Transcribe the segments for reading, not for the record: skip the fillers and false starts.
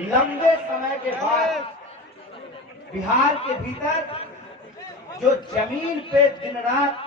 लंबे समय के बाद बिहार के भीतर जो जमीन पे दिन रात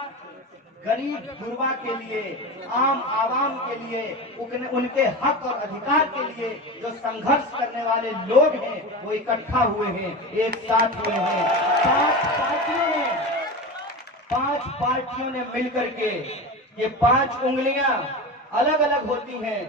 गरीब गुरबा के लिए, आम आवाम के लिए, उनके हक और अधिकार के लिए जो संघर्ष करने वाले लोग हैं वो इकट्ठा हुए हैं, एक साथ हुए हैं। पांच पार्टियों ने मिलकर के, ये 5 उंगलियां अलग अलग होती हैं,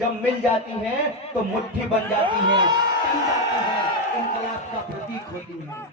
जब मिल जाती हैं तो मुट्ठी बन जाती हैं, बन जाती हैं, इंकलाब का प्रतीक होती हैं।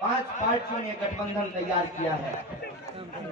5 पार्टियों ने गठबंधन तैयार किया है।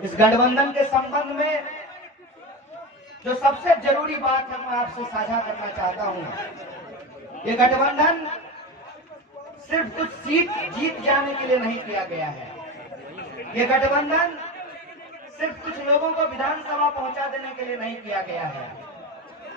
इस गठबंधन के संबंध में जो सबसे जरूरी बात है मैं आपसे साझा करना चाहता हूं। ये गठबंधन सिर्फ कुछ सीट जीत जाने के लिए नहीं किया गया है। ये गठबंधन सिर्फ कुछ लोगों को विधानसभा पहुंचा देने के लिए नहीं किया गया है।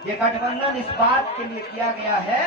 ये गठबंधन इस बात के लिए किया गया है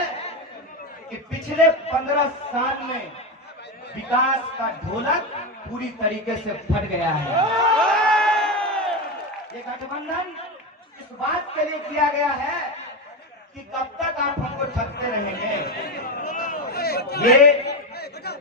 कि पिछले 15 साल में विकास का ढोलक पूरी तरीके से फट गया है। ये गठबंधन इस बात के लिए किया गया है कि कब तक आप हमको ठगते रहेंगे। ये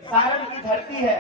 सारण की धरती है,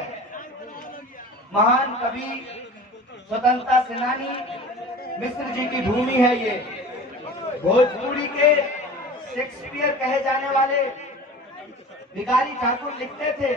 महान कवि, स्वतंत्रता सेनानी मिश्र जी की भूमि है। ये भोजपुरी के शेक्सपियर कहे जाने वाले भिखारी ठाकुर लिखते थे,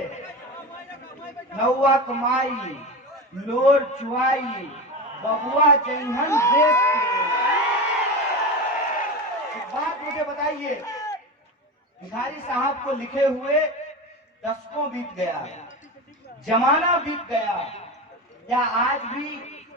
नौवा कमाई लोर चुआई बबुआ जैहन देश। एक बात मुझे बताइए, भिखारी साहब को लिखे हुए दशकों बीत गया, जमाना बीत गया, क्या आज भी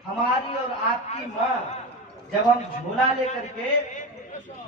हमारी और आपकी मां जब हम झोला लेकर के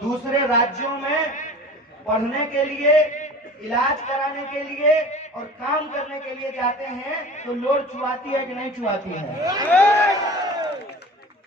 दूसरे राज्यों में पढ़ने के लिए, इलाज कराने के लिए और काम करने के लिए जाते हैं तो लोर चुआती है कि नहीं चुआती है?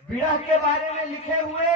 विरह के बारे में लिखे हुए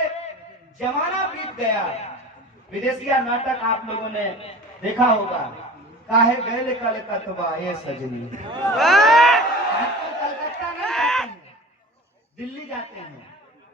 जमाना बीत गया। विदेशिया नाटक आप लोगों ने देखा होगा, काहे गए कलकत्ता ये सजनी। आजकल कलकत्ता नहीं जाते हैं, दिल्ली जाते हैं,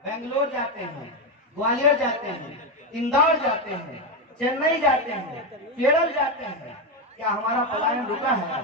बेंगलोर जाते हैं, ग्वालियर जाते हैं, इंदौर जाते हैं, चेन्नई जाते हैं, केरल जाते हैं। क्या हमारा पलायन रुका है?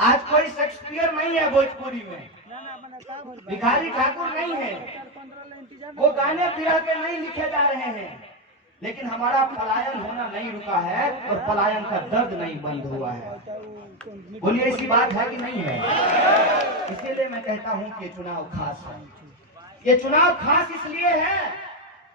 आज कोई शेक्सपियर नहीं है भोजपुरी में, भिखारी ठाकुर नहीं है, वो गाने बिरह के नहीं लिखे जा रहे हैं, लेकिन हमारा पलायन होना नहीं रुका है और पलायन का दर्द नहीं बंद हुआ है। बोलिए, ऐसी बात है कि नहीं है? इसीलिए मैं कहता हूं कि चुनाव खास है। ये चुनाव खास इसलिए है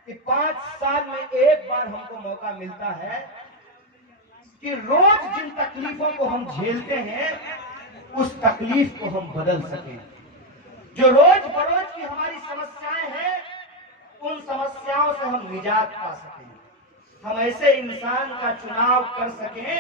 कि 5 साल में एक बार हमको मौका मिलता है कि रोज जिन तकलीफों को हम झेलते हैं उस तकलीफ को हम बदल सकें। जो रोज बरोज की हमारी समस्याएं हैं उन समस्याओं से हम निजात पा सकें। हम ऐसे इंसान का चुनाव कर सकें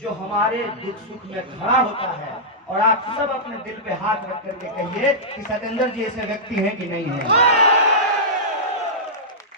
जो हमारे दुख सुख में खड़ा होता है। और आप सब अपने दिल पे हाथ रख करके कहिए कि सत्येंद्र जी ऐसे व्यक्ति हैं कि नहीं है।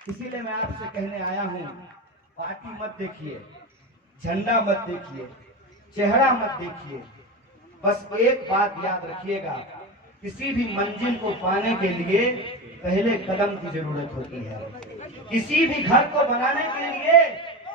इसीलिए मैं आपसे कहने आया हूं, पार्टी मत देखिए, झंडा मत देखिए, चेहरा मत देखिए, बस एक बात याद रखिएगा, किसी भी मंजिल को पाने के लिए पहले कदम की जरूरत होती है। किसी भी घर को बनाने के लिए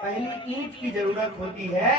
पहली ईंट की जरूरत होती है।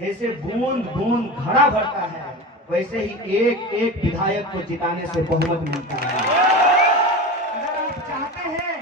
जैसे बूंद बूंद घड़ा भरता है, वैसे ही एक एक विधायक को जिताने से बहुमत मिलता है। अगर आप चाहते हैं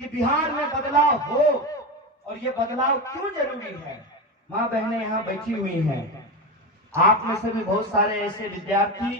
कि बिहार में बदलाव हो, और ये बदलाव क्यों जरूरी है, माँ बहनें यहाँ बैठी हुई हैं, आप में से भी बहुत सारे ऐसे विद्यार्थी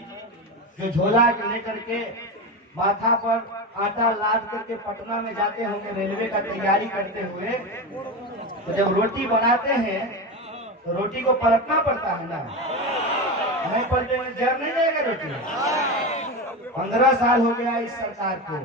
जो झोला लेकर के माथा पर आटा लाद करके पटना में जाते होंगे रेलवे का तैयारी करते हुए, तो जब रोटी बनाते हैं तो रोटी को पलटना पड़ता है ना, नहीं पलटेंगे जर नहीं जाएगा रोटी। 15 साल हो गया इस सरकार को,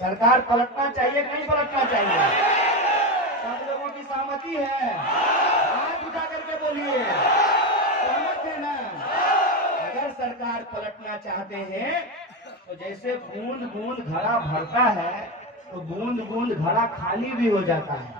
सरकार पलटना चाहिए नहीं पलटना चाहिए? सब लोगों की सहमति है? हाथ उठा करके बोलिए, सहमत है ना? अगर सरकार पलटना चाहते हैं तो जैसे बूंद बूंद घड़ा भरता है तो बूंद बूंद घड़ा खाली भी हो जाता है।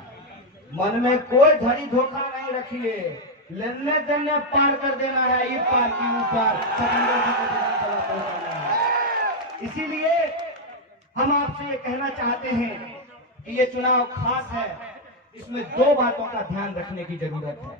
मन में कोई धड़ी धोखा नहीं रखिए, लेने देने पार कर देना है, इस पार की ऊपर है। इसीलिए हम आपसे ये कहना चाहते हैं कि ये चुनाव खास है, इसमें दो बातों का ध्यान रखने की जरूरत है।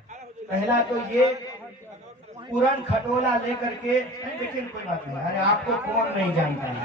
पहला तो ये पूरन खटोला लेकर के, लेकिन कोई बात नहीं, अरे आपको कौन नहीं जानता है,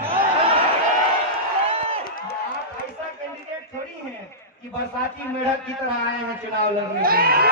आप ऐसा कैंडिडेट थोड़ी हैं कि बरसाती मेढक की तरह आए हैं चुनाव लड़ने के लिए।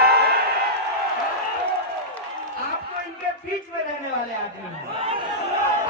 आपको इनके बीच में रहने वाले आदमी हैं,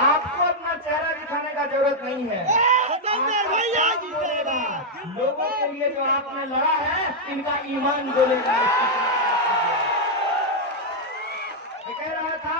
आपको अपना चेहरा दिखाने का जरूरत नहीं है। लोगों के लिए जो आपने लड़ा है, इनका ईमान बोलेगा। मैं कह रहा था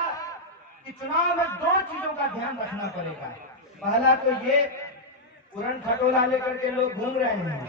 कि चुनाव में दो चीजों का ध्यान रखना पड़ेगा। पहला तो ये पूरन खटोला लेकर के लोग घूम रहे हैं,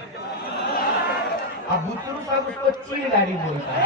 अब बुतरू सब उसको चील गाड़ी बोलता है।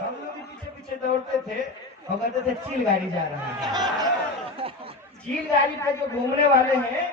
हम लोग भी पीछे पीछे दौड़ते थे और कहते थे चील गाड़ी जा रहा है। चील गाड़ी पे जो घूमने वाले हैं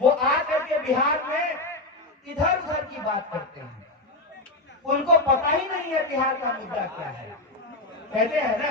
वो आकर के बिहार में इधर उधर की बात करते हैं, उनको पता ही नहीं है बिहार का मुद्दा क्या है। कहते हैं ना,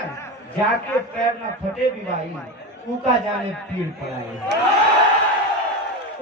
जाके पैर न फटे बिवाई, ऊका जाने पीड़ पड़ाई।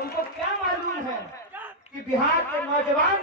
उनको क्या मालूम है कि बिहार के नौजवान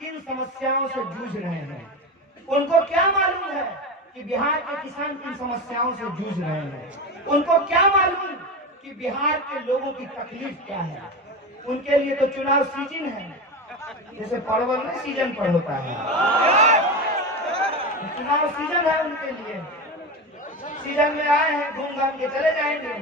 किन समस्याओं से जूझ रहे हैं, उनको क्या मालूम है कि बिहार के किसान किन समस्याओं से जूझ रहे हैं, उनको क्या मालूम कि बिहार के लोगों की तकलीफ क्या है। उनके लिए तो चुनाव सीजन है, जैसे परवल में सीजन पर होता है, चुनाव सीजन है उनके लिए। सीजन में आए हैं, घूम घाम के चले जाएंगे।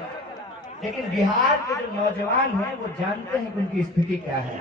लेकिन बिहार के जो नौजवान हैं वो जानते हैं कि उनकी स्थिति क्या है।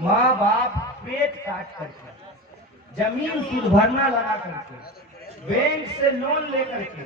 माँ बाप पेट काट करके, जमीन सूद भरना लगा करके, बैंक से लोन लेकर के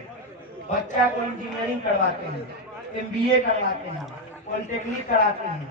बच्चा को इंजीनियरिंग करवाते हैं, MBA करवाते हैं, पॉलिटेक्निक कराते हैं,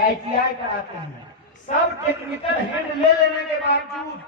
ITI कराते हैं। सब टेक्निकल हैंड ले लेने के बावजूद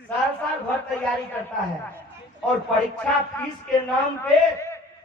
साल भर तैयारी करता है और परीक्षा फीस के नाम पे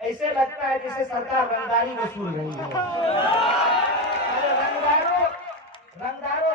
ऐसे लगता है जैसे सरकार रंगदारी वसूल रही है। अरे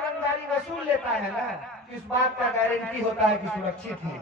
रंगदारी वसूल लेता है ना, इस बात का गारंटी होता है कि सुरक्षित है।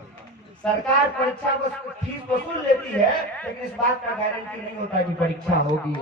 सरकार परीक्षा फीस वसूल लेती है, लेकिन इस बात का गारंटी नहीं होता कि परीक्षा होगी।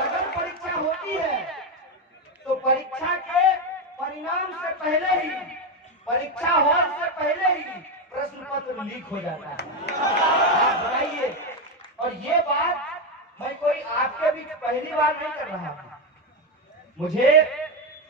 अगर परीक्षा होती है तो परीक्षा के परिणाम से पहले ही, परीक्षा हॉल से पहले ही प्रश्न पत्र लीक हो जाता है। आप बताइए, और ये बात मैं कोई आपके भी पहली बार नहीं कर रहा हूँ। मुझे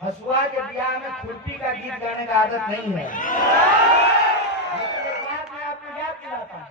हसुआ के ब्याह में खुरपी का गीत गाने का आदत नहीं है, लेकिन एक बात मैं आपको याद दिलाता हूँ।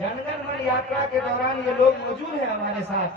जनगण मन यात्रा के दौरान ये लोग मौजूद हैं हमारे साथ।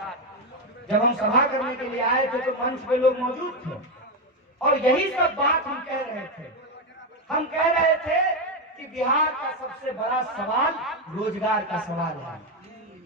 जब हम सभा करने के लिए आए थे तो मंच पे लोग मौजूद थे और यही सब बात हम कह रहे थे। हम कह रहे थे कि बिहार का सबसे बड़ा सवाल रोजगार का सवाल है।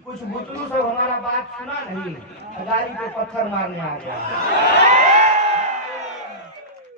कुछ बुतरू सब हमारा बात सुना नहीं, गाड़ी पे पत्थर मारने आ गया।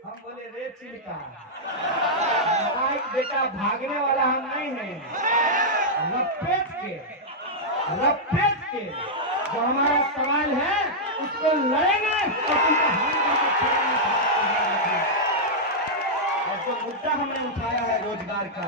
हम बोले रे चिलका, बेटा भागने वाला हम नहीं है, लपेट के जो हमारा सवाल है उसको लड़ेंगे और जो मुद्दा हमने उठाया है रोजगार का,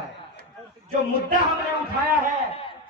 जो मुद्दा हमने उठाया है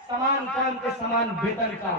समान काम के समान वेतन का,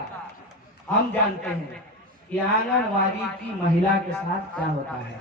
हम जानते हैं कि आंगनवाड़ी की महिला के साथ क्या होता है,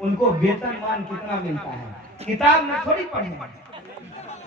उनको वेतनमान कितना मिलता है। किताब में थोड़ी पढ़े,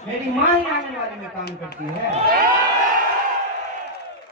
मेरी माँ ही आंगनवाड़ी में काम करती है,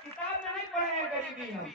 किताब में नहीं पढ़े हैं गरीबी। हम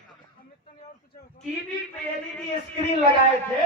टीवी पे LED स्क्रीन लगाए थे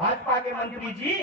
भाजपा के मंत्री जी,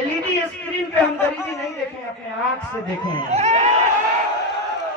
LED स्क्रीन पे हम गरीबी नहीं देखे, अपने आंख से देखे हैं।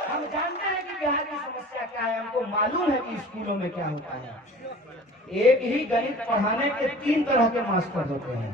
हम जानते हैं कि बिहार की समस्या क्या है, हमको मालूम है कि स्कूलों में क्या होता है। एक ही गणित पढ़ाने के 3 तरह के मास्टर होते हैं,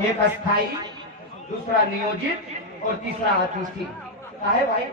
एक अस्थायी, दूसरा नियोजित और तीसरा अतिथि। है भाई,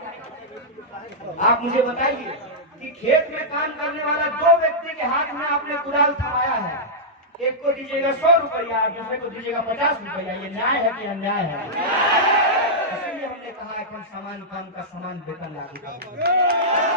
आप मुझे बताइए कि खेत में काम करने वाला 2 व्यक्ति के हाथ में आपने कुदाल थमाया है, एक को दीजिएगा 100 रुपया, दूसरे को दीजिएगा 50 रुपया, ये न्याय है कि अन्याय है? इसीलिए हमने कहा है कि हम समान काम का समान वेतन लागू करेंगे।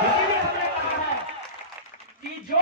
इसीलिए हमने कहा है कि जो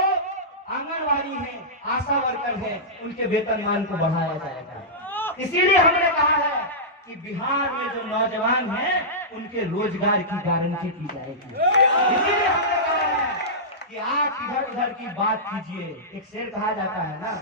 आंगनवाड़ी है, आशा वर्कर है, उनके वेतनमान को बढ़ाया जाएगा। इसीलिए हमने कहा है कि बिहार में जो नौजवान हैं उनके रोजगार की गारंटी की जाएगी। इसीलिए हमने कहा है कि आप इधर उधर की बात कीजिए। एक शेर कहा जाता है ना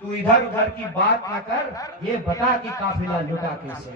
तू इधर उधर की बात ना कर, ये बता कि काफिला लुटा कैसे।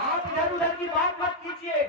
आप इधर उधर की बात मत कीजिए,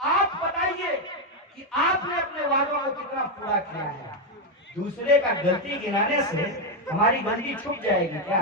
आप बताइए कि आपने अपने वादों को कितना पूरा किया है। दूसरे का गलती गिनाने से हमारी गलती छुप जाएगी क्या?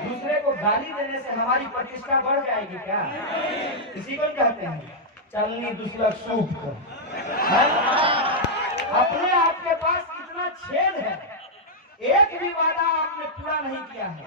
दूसरे को गाली देने से हमारी प्रतिष्ठा बढ़ जाएगी क्या? इसी को कहते हैं चलनी दुसलक सूख कर। अपने आपके पास इतना छेद है, एक भी वादा आपने पूरा नहीं किया है,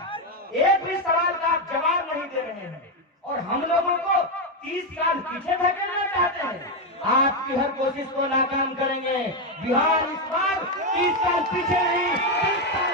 एक भी सवाल का आप जवाब नहीं दे रहे हैं, और हम लोगों को 30 साल पीछे धकेलना चाहते हैं। आपकी हर कोशिश को नाकाम करेंगे। बिहार इस बार 30 साल पीछे नहीं, 30 साल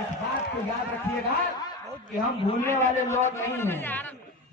इस बात को याद रखिएगा कि हम भूलने वाले लोग नहीं हैं।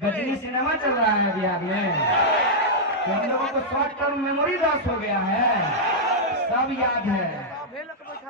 गजनी सिनेमा चल रहा है बिहार में, तो हम लोगों को शॉर्ट टर्म मेमोरी लॉस हो गया है। सब याद है,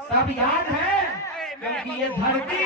सब याद है, क्योंकि ये धरती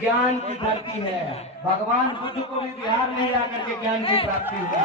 ज्ञान की धरती है। भगवान बुद्ध को भी बिहार में ही आकर के ज्ञान की प्राप्ति हुई है।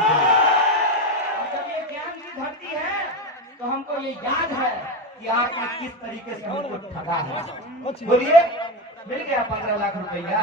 और जब ये ज्ञान की धरती है तो हमको ये याद है कि आपने किस तरीके से हमको ठगा है। बोलिए, मिल गया 15 लाख रुपया?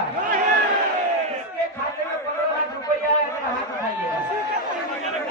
किसके खाते में 15 लाख रुपया है? हाथ उठाइए,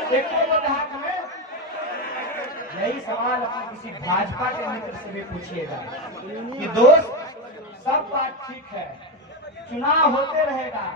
देखो तो हाथ में। यही सवाल अपने किसी भाजपा के मित्र से भी पूछिएगा कि दोस्त, सब बात ठीक है, चुनाव होते रहेगा,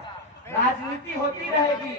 राजनीति होती रहेगी,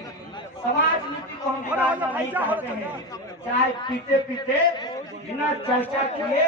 समाज नीति को हम बिगाड़ना नहीं चाहते हैं। चाय पीते पीते बिना चर्चा किए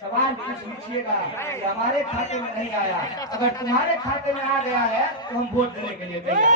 सवाल पूछ लीजिएगा कि हमारे खाते में नहीं आया, अगर तुम्हारे खाते में आ गया है तो हम वोट देने के लिए तैयार हैं।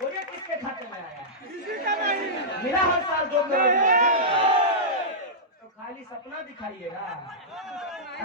बोलिए, किसके खाते में आया? मिला हर साल 2 करोड़। तो खाली सपना दिखाइएगा।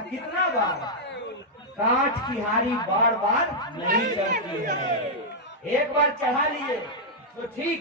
कितना बार? काठ की हारी बार बार नहीं चढ़ती है। एक बार चढ़ा लिए तो ठीक।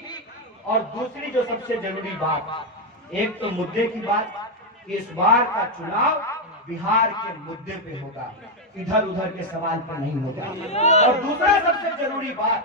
और दूसरी जो सबसे जरूरी बात, एक तो मुद्दे की बात, इस बार का चुनाव बिहार के मुद्दे पे होगा, इधर उधर के सवाल पर नहीं होगा। और दूसरा सबसे जरूरी बात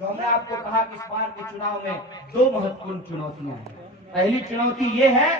जो हमने आपको कहा कि इस बार के चुनाव में 2 महत्वपूर्ण चुनौतियां हैं। पहली चुनौती ये है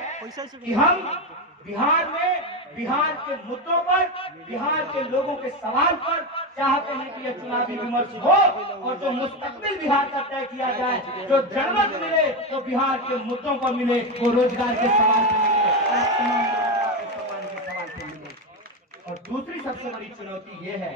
कि हम बिहार में बिहार के मुद्दों पर, बिहार के लोगों के सवाल पर चाहते हैं कि यह चुनावी विमर्श हो और जो मुस्तकबिल बिहार का तय किया जाए, जो जनमत मिले तो बिहार के मुद्दों पर मिले, वो रोजगार के सवाल पर मिले, सम्मान के सवाल पर मिले। और दूसरी सबसे बड़ी चुनौती ये है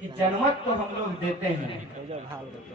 कि जनमत तो हम लोग देते हैं,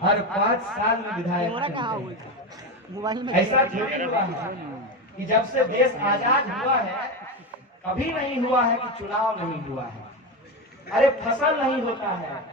हर 5 साल में विधायक चुनते हैं। ऐसा थोड़ी हुआ है कि जब से देश आजाद हुआ है कभी नहीं हुआ है कि चुनाव नहीं हुआ है। अरे फसल नहीं होता है,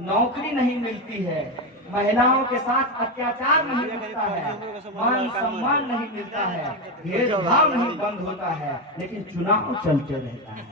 नौकरी नहीं मिलती है, महिलाओं के साथ अत्याचार नहीं होता है, मान सम्मान नहीं मिलता है, भेदभाव नहीं बंद होता है, लेकिन चुनाव चलते रहता है।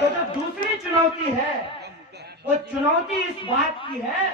तो जो दूसरी चुनौती है वो चुनौती इस बात की है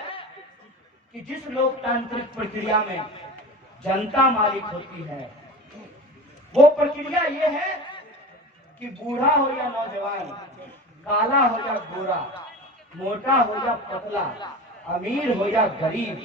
कि जिस लोकतांत्रिक प्रक्रिया में जनता मालिक होती है, वो प्रक्रिया ये है कि बूढ़ा हो या नौजवान, काला हो या गोरा, मोटा हो या पतला, अमीर हो या गरीब,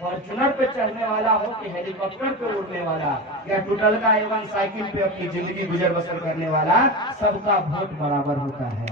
फॉर्च्यूनर पे चढ़ने वाला हो कि हेलीकॉप्टर पे उड़ने वाला या टुटलका एवं साइकिल पे अपनी जिंदगी गुजर बसर करने वाला, सबका वोट बराबर होता है।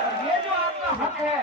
और ये जो आपका हक है,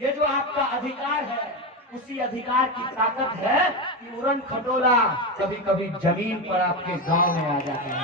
ये जो आपका अधिकार है, उसी अधिकार की ताकत है कि उड़न खटोला कभी कभी जमीन पर आपके गांव में आ जाते हैं।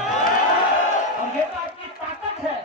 और ये तो आपकी ताकत है,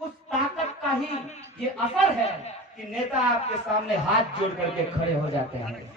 उस ताकत का ही ये असर है कि नेता आपके सामने हाथ जोड़ करके खड़े हो जाते हैं,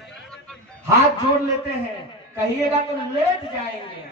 हाथ जोड़ लेते हैं, कहिएगा तो लेट जाएंगे,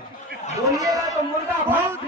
बोलिएगा तो मुर्गा भात खा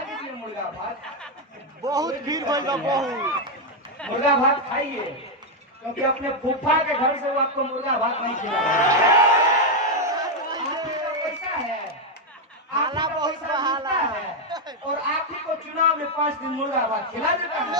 लीजिए। मुर्गा भात बहुत भीड़ भइल बा, बहुत मुर्गा भात खाइए, क्योंकि अपने फूफा के घर से वो आपको मुर्गा भात नहीं खिलाएगा। आप ही का पैसा है, हाला बहुत हाला है, और आप ही को चुनाव में 5 दिन मुर्गा भात खिला देता है।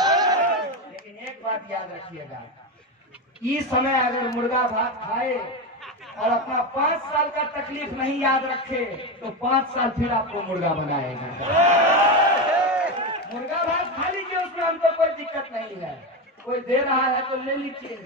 लेकिन एक बात याद रखिएगा, इस समय अगर मुर्गा भात खाए और अपना 5 साल का तकलीफ नहीं याद रखे तो 5 साल फिर आपको मुर्गा बनाएगा। मुर्गा भात खा लीजिए, उसमें हमको कोई दिक्कत नहीं है, कोई दे रहा है तो ले लीजिए,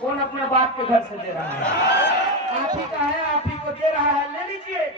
कौन अपने बाप के घर से दे रहा है, आप ही का है, आप ही को दे रहा है, ले लीजिए।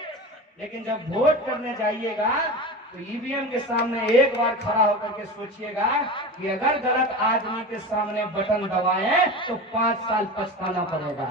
लेकिन जब वोट करने जाइएगा तो ईवीएम के सामने एक बार खड़ा होकर के सोचिएगा कि अगर गलत आदमी के सामने बटन दबाएं तो 5 साल पछताना पड़ेगा।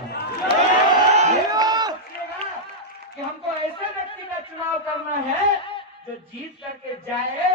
सोचिएगा कि हमको ऐसे व्यक्ति का चुनाव करना है जो जीत करके जाए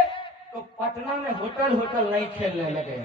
तो पटना में होटल नहीं खेलने लगे।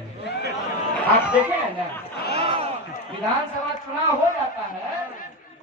आप देखे हैं ना, विधानसभा चुनाव हो जाता है,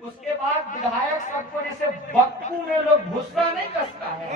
उसके बाद विधायक सबको जैसे बक्कू में लोग भुस्सा नहीं कसता है,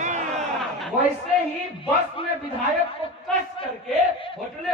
वैसे ही बस में विधायक को कस करके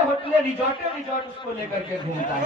होटले रिजॉर्ट उसको लेकर के घूमता है।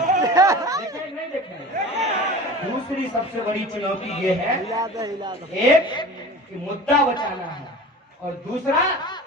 देखे नहीं देखे। दूसरी सबसे बड़ी चुनौती ये है, एक कि मुद्दा बचाना है और दूसरा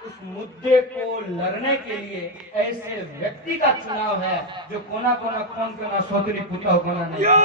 उस मुद्दे को लड़ने के लिए ऐसे व्यक्ति का चुनाव है जो कोना कोना कौन कोना सौतरी पुता कोना नहीं, ऐसे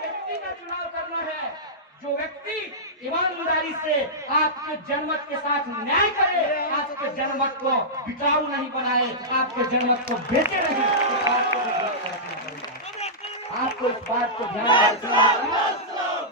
व्यक्ति का चुनाव करना है जो व्यक्ति ईमानदारी से आपके जनमत के साथ न्याय करे, आपके जनमत को बिकाऊ नहीं बनाए, आपके जनमत को बेचे नहीं। आपको इस बात को ध्यान रखना है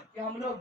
कि हम लोग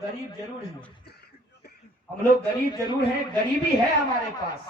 गरीब जरूर हैं, गरीबी है हमारे पास,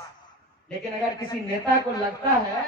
लेकिन अगर किसी नेता को लगता है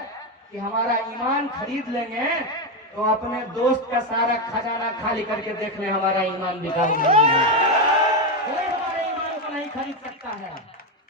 कि हमारा ईमान खरीद लेंगे तो अपने दोस्त का सारा खजाना खाली करके देख ले, हमारा ईमान बिका नहीं है। कोई हमारे ईमान को नहीं खरीद सकता है।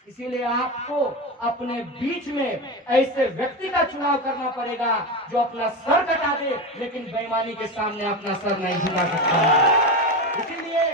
इसीलिए आपको अपने बीच में ऐसे व्यक्ति का चुनाव करना पड़ेगा जो अपना सर कटा दे लेकिन बेईमानी के सामने अपना सर नहीं झुका सकता है। इसीलिए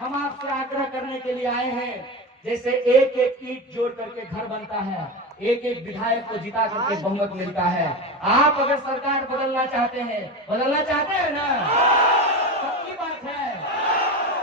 हम आपसे आग्रह करने के लिए आए हैं, जैसे एक एक ईंट जोड़ करके घर बनता है, एक एक विधायक को जिता करके बहुमत मिलता है। आप अगर सरकार बदलना चाहते हैं ना, सबकी बात है,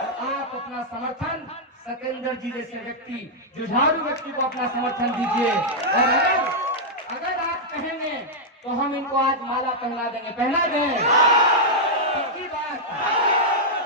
तो आप अपना समर्थन सत्येंद्र जी जैसे व्यक्ति, जुझारू व्यक्ति को अपना समर्थन दीजिए। और अगर आप कहेंगे तो हम इनको आज माला पहना देंगे, पहना दें, सबकी बात।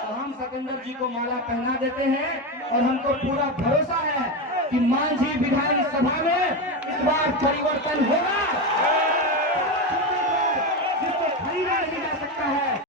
तो हम सत्येंद्र जी को माला पहना देते हैं और हमको पूरा भरोसा है कि मांझी विधानसभा में इस बार परिवर्तन होगा।